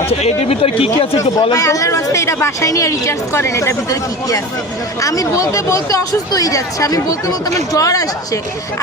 আচ্ছা এটির ভিতরে কি কি আছে একটু বলেন তো। আল্লাহর রাস্তায় এটা বাসায় নিয়ে রিচার্জ করেন, এটার ভিতরে কি কি আছে। আমি বলতে বলতে অসুস্থ হয়ে যাচ্ছে, আমি বলতে বলতে আমার জ্বর আসছে,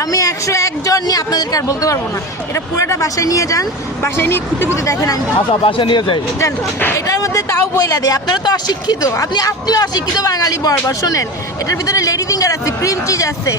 আমি 101 জ্বর নিয়ে আপনাদেরকে আর বলতে পারবো না। এটা পুরোটা বাসায় নিয়ে যান, বাসায় নিয়ে খুঁতে খুঁতে দেখেন। আমি আচ্ছা বাসা নিয়ে যাই জান এটার মধ্যে তাও বইলা দেয়, আপনারা তো অশিক্ষিত, আপনিও অশিক্ষিত বাঙালি বরাবর। শোনেন, এটার ভিতরে লেডি ফিঙ্গার আছে, ক্রিম চিজ আছে,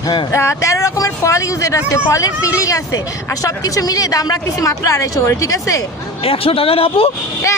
13 রকমের ফল ইউজেড আছে, ফলের ফিলিং আছে, আর সবকিছু মিলিয়ে দাম রাখতেছি মাত্র 250 করে, ঠিক আছে? 100 টাকা না আপু?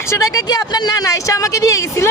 100 টাকা কি আপনার না এসে আমাকে দিয়ে গেছিল?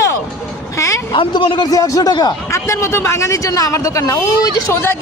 হ্যাঁ, আমি তো মনে করছি 100 টাকা। আপনার মতো বাঙালির জন্য আমার দোকান না, ওই যে সোজা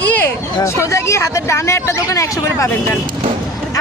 গিয়ে হাতের ডানে একটা দোকানে 100 করে পাবেন। যান,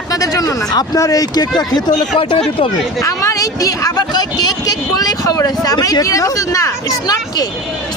আপনাদের জন্য না। আপনার এই কেকটা খেতে হলে কয় টাকা দিতে হবে? আমার এই আবার কয় কেক বললেই খবর আছে। আমার এই তিরামিসু না, ইটস নট কেক,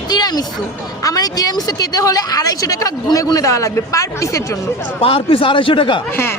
তিরামিসু। আমার এই তিরামিসু খেতে হলে 250 টাকা গুনে গুনে দেওয়া লাগবে পার পিসের জন্য। পার পিস 250 টাকা? হ্যাঁ,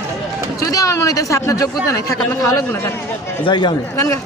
যদি আমার মনে হইতেছে আপনার যোগ্যতা নাই, থাক আপনার খাওয়া লাগবে না। যাই আমি। জান গা।